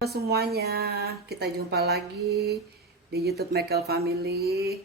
Halo semuanya, kita jumpa lagi di YouTube Michael Family.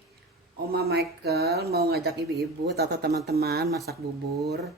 Oma Michael mau ngajak ibu-ibu atau teman-teman masak bubur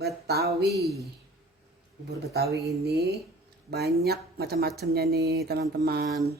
Betawi. Bubur Betawi ini banyak macam-macamnya nih teman-teman.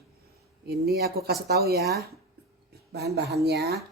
Ini aku kasih tahu ya bahan-bahannya.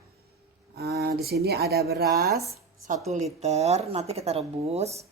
Di sini ada beras 1 liter, nanti kita rebus.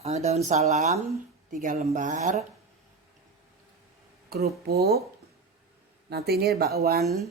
Daun salam 3 lembar, kerupuk, nanti ini bakwan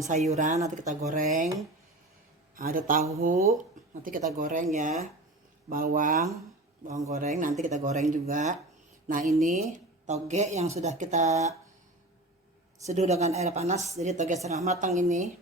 sayuran, nanti kita goreng. Ada tahu, nanti kita goreng ya. Bawang goreng, nanti kita goreng juga. Nah ini toge yang sudah kita seduh dengan air panas, jadi toge setengah matang ini.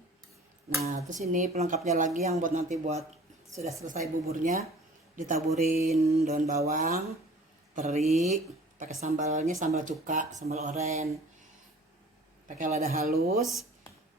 Nah terus ini pelengkapnya lagi yang buat nanti buat sudah selesai buburnya, ditaburin daun bawang, teri, pakai sambalnya sambal cuka, sambal oren, pakai lada halus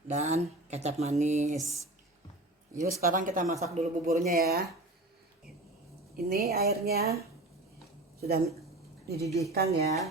dan kecap manis. Yuk sekarang kita masak dulu buburnya ya. Ini airnya sudah dididihkan ya,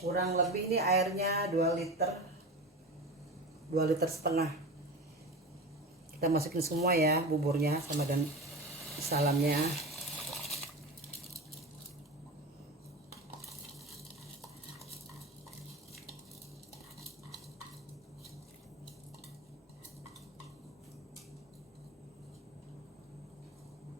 kurang lebih ini airnya 2 liter, 2 liter setengah. Kita masukin semua ya buburnya sama dan salamnya.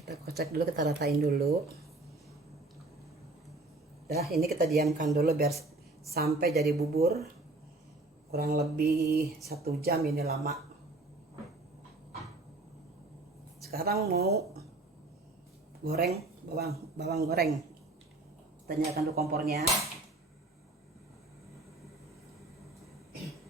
Kita kocek dulu, kita ratain dulu. Dah, ini kita diamkan dulu biar sampai jadi bubur. Kurang lebih 1 jam ini lama. Sekarang mau goreng bawang goreng. Kita nyalakan dulu kompornya.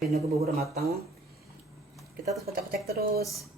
Nunggu bubur matang. Kita terus kocek-kocek terus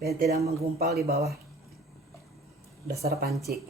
biar tidak menggumpal di bawah dasar panci.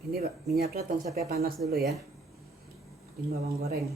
Ini minyaknya tunggu sampai panas dulu ya. Ini bawang goreng.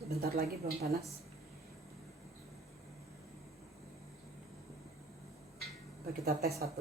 Sebentar lagi belum panas. Kita tes satu.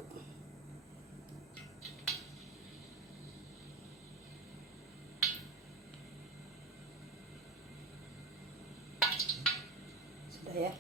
Sudah ya.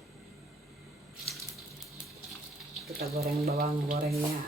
Kita goreng bawang gorengnya.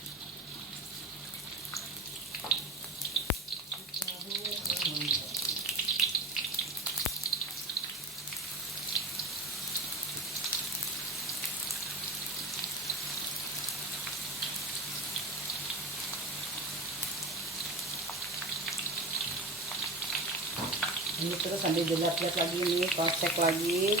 Ini terus sambil dilihat-lihat lagi nih, kocek lagi.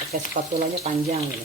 Pakai spatulanya panjang ya.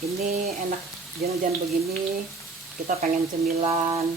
Ini enak jajan begini, kita pengen cemilan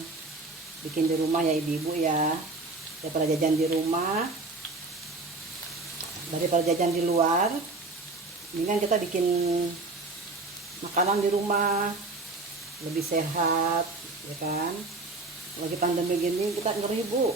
bikin di rumah ya ibu-ibu ya, daripada jajan di rumah, daripada jajan di luar. Ini kan kita bikin makanan di rumah lebih sehat ya kan. Lagi pandemi gini kita ngeri bu,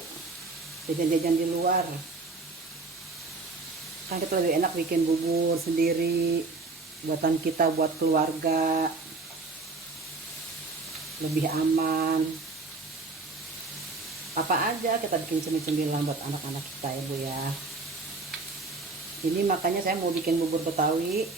jajan-jajan di luar kan kita lebih enak bikin bubur sendiri buatan kita, buat keluarga lebih aman. Apa aja kita bikin cemil-cemilan buat anak-anak kita ya bu ya. Ini makanya saya mau bikin bubur Betawi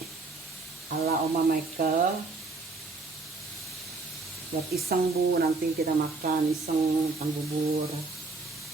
ala Oma Michael. Buat iseng Bu, nanti kita makan iseng makan bubur.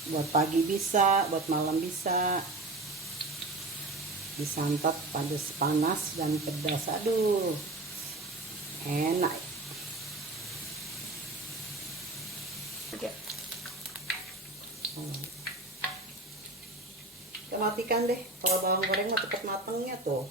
Buat pagi bisa, buat malam bisa. Disantap panas dan pedas. Aduh, enak. Oke. Kita matikan deh. Kalau bawang goreng mah cepat matangnya tuh.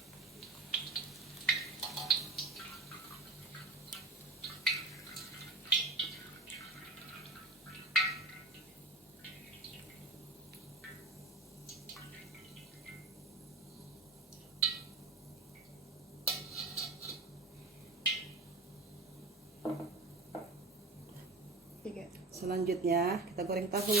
Selanjutnya kita goreng tahu.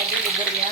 Tadi buburnya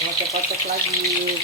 kocok-kocok lagi.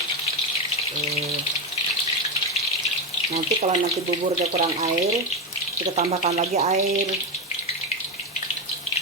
Nanti kalau nanti bubur udah kurang air, kita tambahkan lagi air.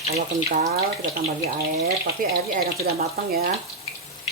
Kalau kental kita tambah lagi air, tapi airnya air yang sudah matang ya,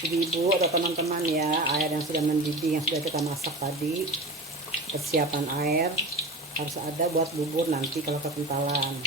ibu-ibu atau teman-teman ya. Air yang sudah mendidih, yang sudah kita masak tadi. Persiapan air harus ada buat bubur nanti kalau kekentalan.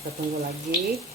Kita tunggu lagi.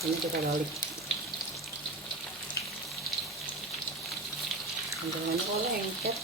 Ini kita balik. Jangan kok lengket.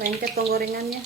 Lengket tong gorengannya.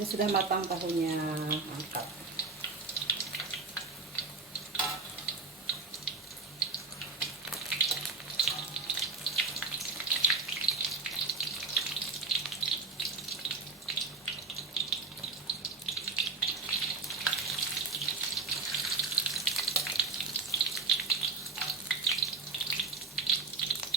Ini sudah matang tahunya, mantap.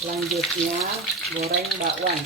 Selanjutnya goreng bakwan.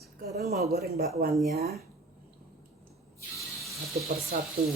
Sekarang mau goreng bakwannya satu persatu.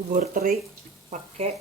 Bubur teri pakai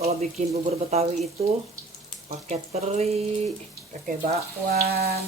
kalau bikin bubur Betawi itu pakai teri, pakai bakwan,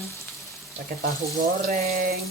pakai tahu goreng,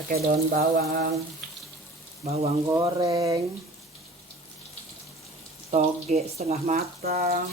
pakai daun bawang, bawang goreng, toge setengah matang,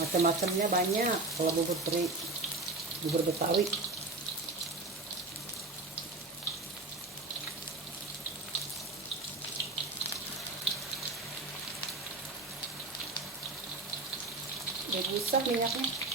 macam-macamnya banyak kalau bubur teri, bubur Betawi. Dibusak minyaknya.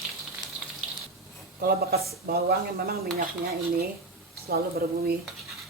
Kalau bekas bawang yang memang minyaknya ini selalu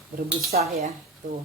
berbusa ya tuh,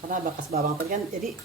karena bekas bawang tadi kan jadi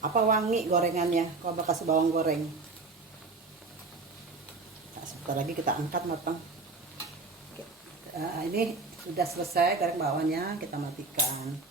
apa wangi gorengannya kalau bekas bawang goreng. Nah, sebentar lagi kita angkat matang. Oke. Ini sudah selesai goreng bawangnya, kita matikan.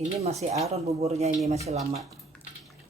Ini masih aron buburnya, ini masih lama.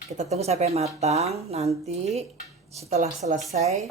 Kita tunggu sampai matang. Nanti setelah selesai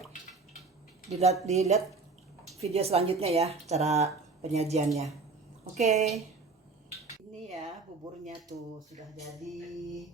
dilihat video selanjutnya ya cara penyajiannya. Oke. Ini ya buburnya tuh sudah jadi.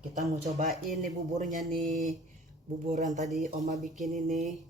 Kita mau cobain nih buburnya nih. Bubur yang tadi Oma bikin ini.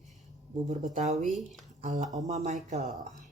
Bubur Betawi ala Oma Michael.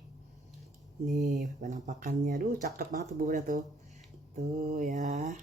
Nih penampakannya, duh cakep banget tuh buburnya tuh ya.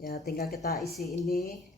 Ya tinggal kita isi ini,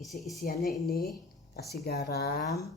isiannya ini, kasih garam,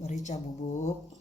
merica bubuk,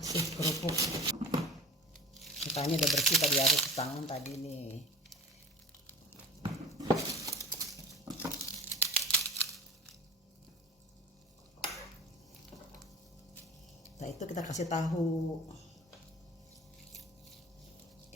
kasih kerupuk. Kita udah bersih tadi, ada tangan tadi nih. Nah itu kita kasih tahu.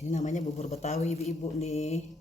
Ini namanya bubur Betawi ibu-ibu nih.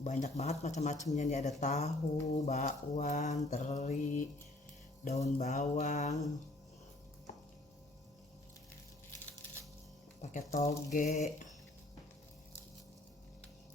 Banyak banget macam-macamnya nih, ada tahu, bakwan, teri, daun bawang, pakai toge,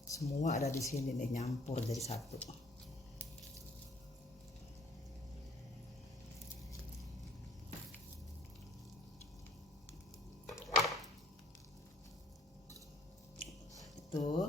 semua ada di sini nih, nyampur jadi satu. Itu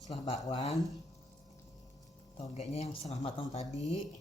setelah bakwan, togenya yang setengah matang tadi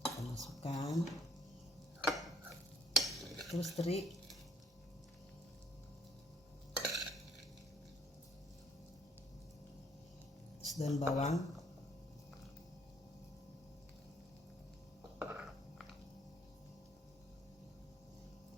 kita masukkan, terus teri, daun bawang,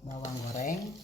bawang goreng.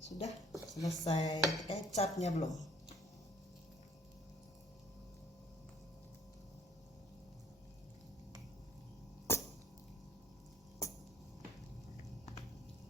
Sudah selesai. Kecapnya belum.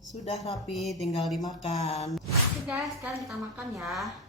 Sudah rapi, tinggal dimakan. Oke guys, sekarang kita makan ya.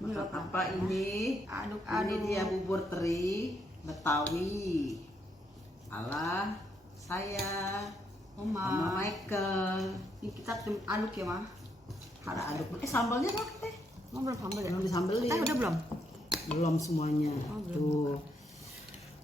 Makan apa ini? Aduk-aduk. Ini dia bubur teri Betawi ala saya, Oma Michael. Ini kita aduk ya, Ma. Ada aduk. Sambalnya apa teh? Mau belum sambal ya? Belum disambelin. Udah belum? Belum semuanya. Belum. Tuh.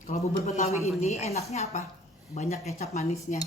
Kalau bubur Betawi ini enaknya apa? Banyak kecap manisnya.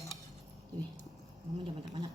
Nih, Mama udah banyak-banyak.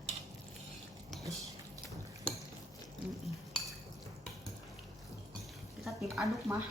Kita tim aduk, Mah.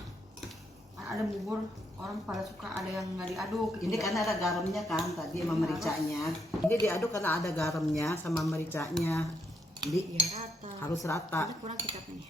Ada bubur, orang pada suka, ada yang nggak diaduk. Ini karena ada garamnya kan tadi sama mericanya. Ini diaduk karena ada garamnya sama mericanya. Jadi ya rata. harus rata. Ada kurang kecapnya nih.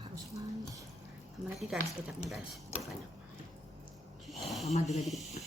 Harus manis. Tambah lagi guys kecapnya guys. Banyak. Mama juga dikit.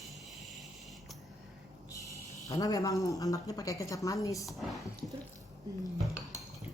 Karena memang anaknya pakai kecap manis.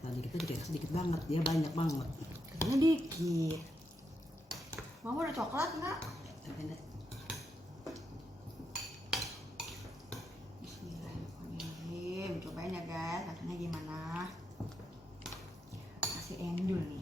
Tadi kita juga sedikit banget, dia banyak banget. Katanya dikit. Mama ada coklat nggak? Cobain deh. Bismillahirrahmanirrahim. Cobain ya guys, rasanya gimana? Masih endul nih.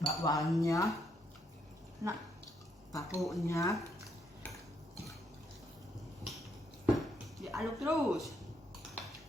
Bakwannya, Nah, tahunya, diaduk terus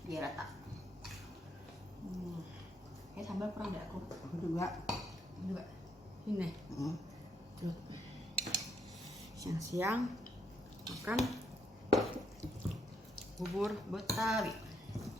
biar rata. Kayak sambal kurang deh aku. aku juga. Juga ini. Tuh. Siang-siang makan bubur Betawi.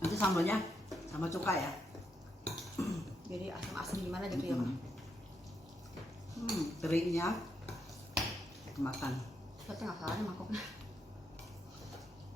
Nanti sambalnya sama cuka ya. Jadi asam-asam gimana gitu ya, Mah? Terinya makan. Tapi nggak salah nih mangkoknya.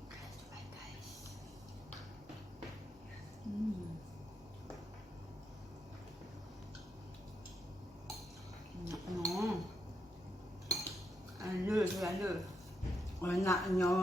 Guys, cobain guys. Enak penuh. Lanjut, lanjut. Enaknya.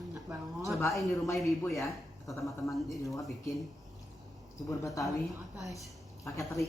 Enak banget. Cobain di rumah ibu-ibu ya, atau teman-teman di rumah bikin bubur Betawi Enak banget, guys. pakai teri.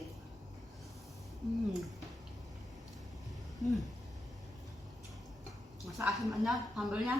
Masa asam anda sambalnya?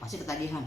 Pasti ketagihan.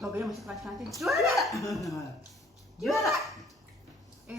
Togenya masih crunchy. Juara. Juara.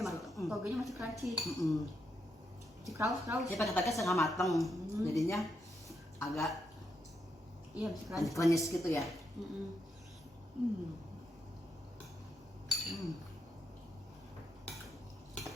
Mas, togenya masih crunchy. Masih kraus. Dia pakai setengah mateng, jadinya agak Iya, masih crunchy. krenyes gitu ya.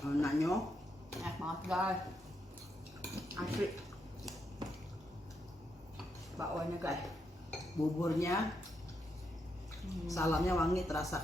Enaknya. Enak banget guys. Asli. Bakwannya guys. Buburnya, salamnya wangi terasa.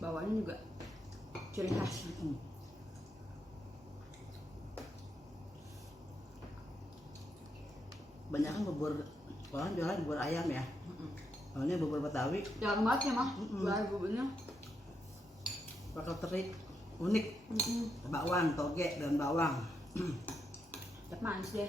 Bawahnya juga ciri khas. Banyak kan bubur, orang jualan bubur ayam ya. Ini bubur Betawi Jarang banget ya mah. Jual buburnya. pakai teri unik. Bakwan, toge, dan bawang. Tetap manis deh.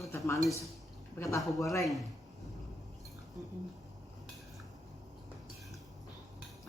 Tetap manis, pakai tahu goreng.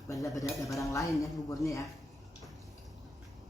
Beda-beda ada barang lain ya buburnya ya.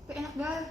Tapi enak guys.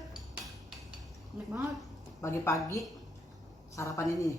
Enak banget. Pagi-pagi sarapan ini.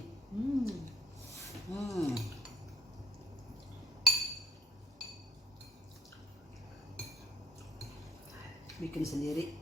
Bikin sendiri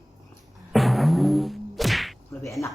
lebih enak.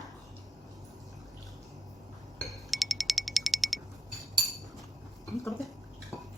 Mantap ya.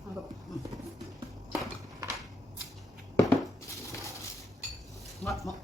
Mantap. Mau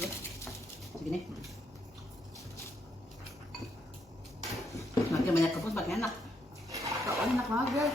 ya, segini. Makin banyak kebun makin enak. Bakwannya enak banget guys.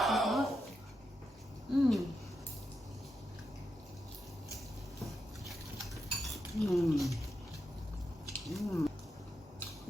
Enak banget.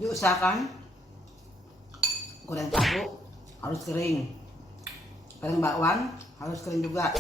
Diusahakan goreng tahu harus kering, goreng bakwan harus kering juga,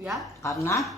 Ya. karena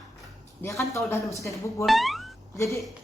dia kan kalau udah dimasukin ke bubur jadi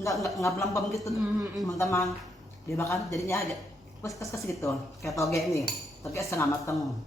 nggak melempem gitu teman-teman. Dia bakal jadinya agak kes gitu, kayak toge nih, toge setengah mateng,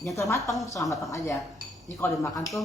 yang termateng setengah mateng aja. Jadi kalau dimakan tuh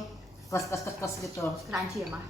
kes gitu. Crunchy ya mah.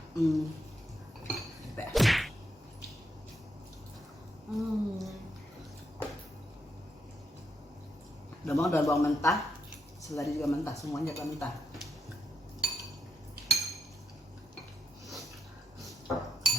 Daun bawang mentah, selada juga mentah, semuanya juga mentah.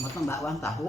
Matang bakwan, tahu.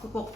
Pupuk.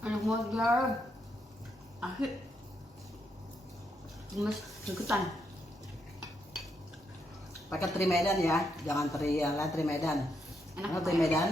Enak banget guys. Asik. Gemes deketan. Pakai teri Medan ya, jangan teri yang lain, teri Medan. Enak Karena ya, teri Pak? Medan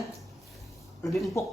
lebih empuk,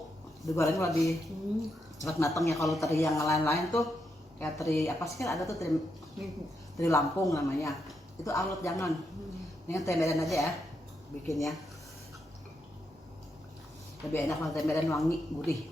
digoreng lebih Hmm. cepat matangnya. Kalau teri yang lain-lain tuh kayak teri apa sih, kan ada tuh teri, teri Lampung namanya, itu alot jangan. Ini tempe medan aja ya bikinnya, lebih enak kalau tempe medan, wangi gurih.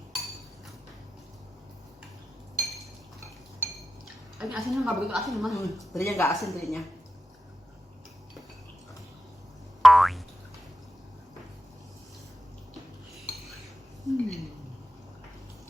Ini asinnya nggak begitu asin mah. Terinya nggak asin terinya.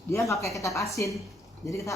Dia nggak kayak kecap asin, jadi kita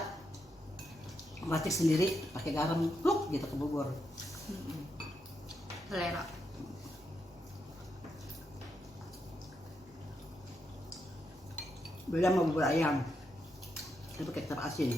meracik sendiri pakai garam, pluk gitu ke bubur. Selera. Beda sama bubur ayam, dia pakai kecap asin.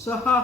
Soho.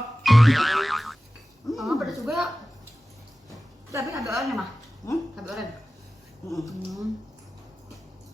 Pedas juga ya. Tapi cabai oranye mah. Cabai oranye.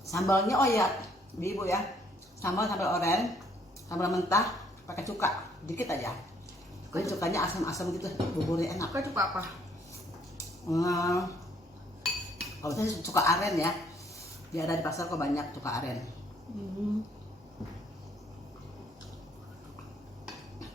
Sambalnya oh ya, ibu ya, sambal oren, sambal mentah pakai cuka dikit aja. Jadi cukanya asam-asam gitu, buburnya enak. Pakai cuka apa? Kalau saya cuka aren ya, dia ada di pasar kok banyak cuka aren.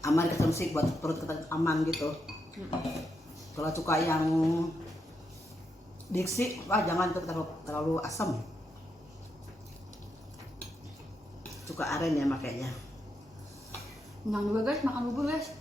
Aman konsumsi buat perut kita aman gitu. Kalau cuka yang diksi, wah jangan tuh terlalu asam. Cuka aren ya makanya. Menang juga guys, makan bubur guys.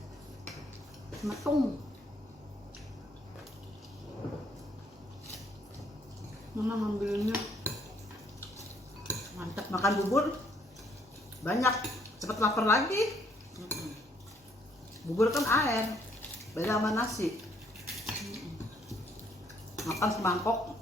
Metung. Mama ngambilnya. Mantap makan bubur. Banyak, cepet lapar lagi. Bubur kan air, beda sama nasi. Makan semangkok,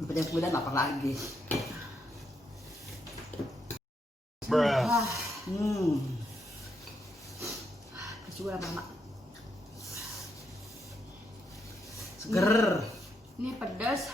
kemudian lapar lagi. Wah, Juga mama. Seger, ini pedas,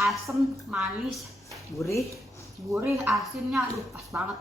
asam, manis, gurih. gurih, asinnya, aduh pas banget.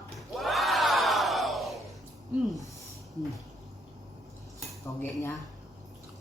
Togenya.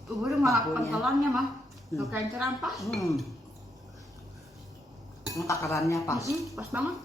Buburnya malah Tahunya. pentelannya mah, kayak enceran pas. Ini takarannya pas. Pas banget.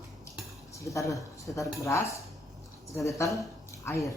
Sekitar beras, 3 liter air.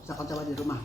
Bisa kau coba di rumah.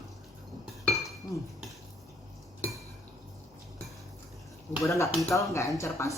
Buburnya nggak kental, nggak encer, pas.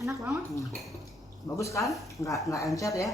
Enak banget. Bagus kan? Nggak encer ya.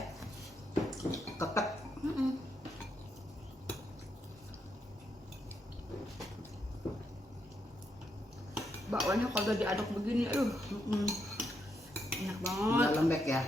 Ketek. Bakwannya kalau udah diaduk begini, aduh, enak banget. Udah lembek ya.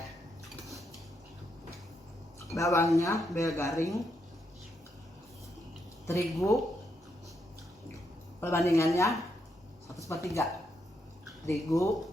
Bawangnya bel garing, terigu perbandingannya 1/3. Terigu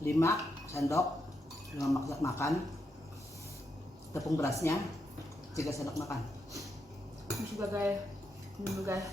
5 sendok, 5 makan. Tepung berasnya 3 sendok makan. Ini juga guys, ini juga guys.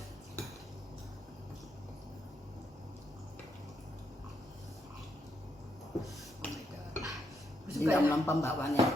Oh my god. Ini nggak melempem bakwannya.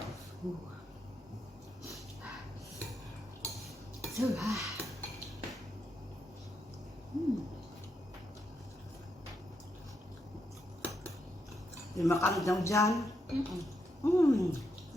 Dimakan hujan-hujan.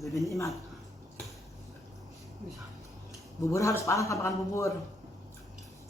Lebih nikmat. Bubur harus panas, makan bubur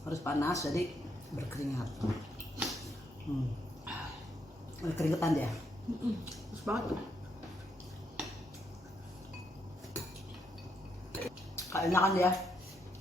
harus panas jadi berkeringat. Ada keringetan dia. Pas banget tuh. Keenakan dia.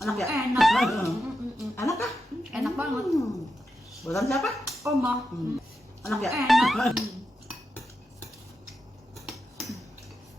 Enak ya? Enak. Enak kah? Enak banget. Buatan siapa? Oma. Enak ya? Enak.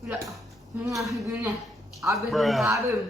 Gila. Nah, gini. Abis habis.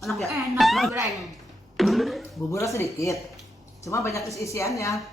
Enak ya? Enak goreng. Buburnya sedikit, cuma banyak isiannya.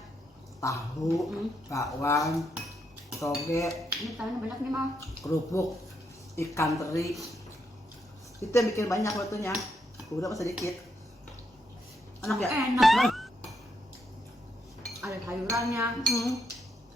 Tahu, bakwan, toge, Ini tangannya banyak nih mah. kerupuk, ikan teri. Itu yang bikin banyak waktunya. Buburnya sedikit. Enak ya? Enak. Ada sayurannya,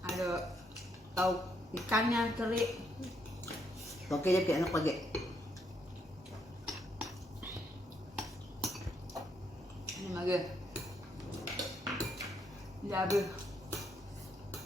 ada tahu ikannya, teri. Toge aja kayak enak toge. Ini lagi. Ini habis.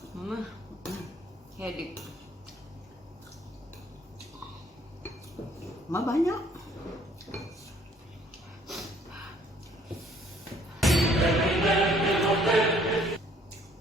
Mama, headache. Mah banyak.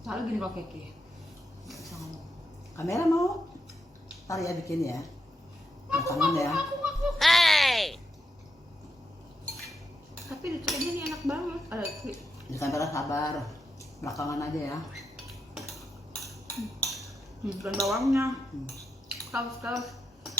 Selalu gini kalau keke. Nggak bisa ngomong. Kamera mau? Ntar ya bikin ya. Belakangan ya. Tapi di triknya ini enak banget. Ada trik. Di kamera sabar. Belakangan aja ya. Dan bawangnya. Saus-saus.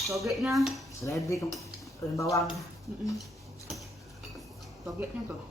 Togenya. Seledri dan bawang. Togenya tuh.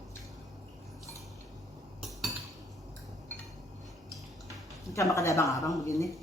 Kita makan abang-abang begini.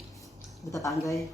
Bertetangga ya.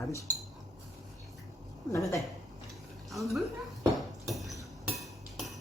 Habis. Habis teh. Ambil.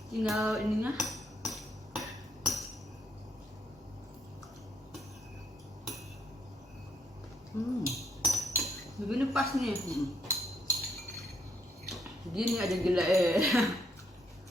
Tinggal ininya. Begini pas nih. Gini aja gila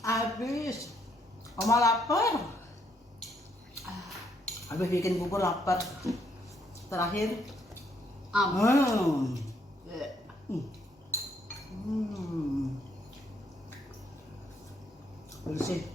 Habis. Oma lapar. Habis bikin bubur lapar. Terakhir. Bersih.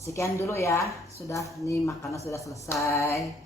Sekian dulu ya. Sudah nih makanan sudah selesai.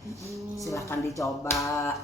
Silahkan dicoba.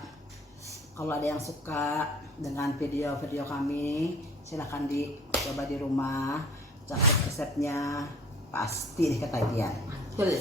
Kalau ada yang suka dengan video-video kami, silahkan dicoba di rumah. Catat resepnya, pasti deh ketagihan. Betul.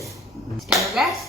Sekian dulu guys.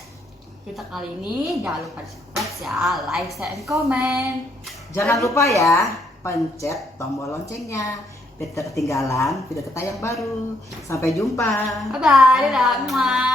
Cerita kali ini jangan lupa di subscribe ya, like, share, and comment. Jangan lupa ya, pencet tombol loncengnya biar tidak ketinggalan video kita yang baru. Sampai jumpa. Bye bye, dadah, muah.